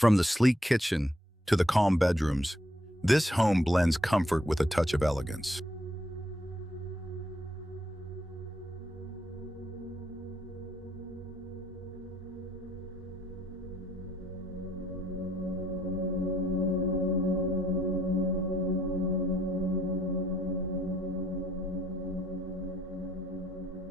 From the sleek kitchen to the calm bedrooms, this home blends comfort with a touch of elegance.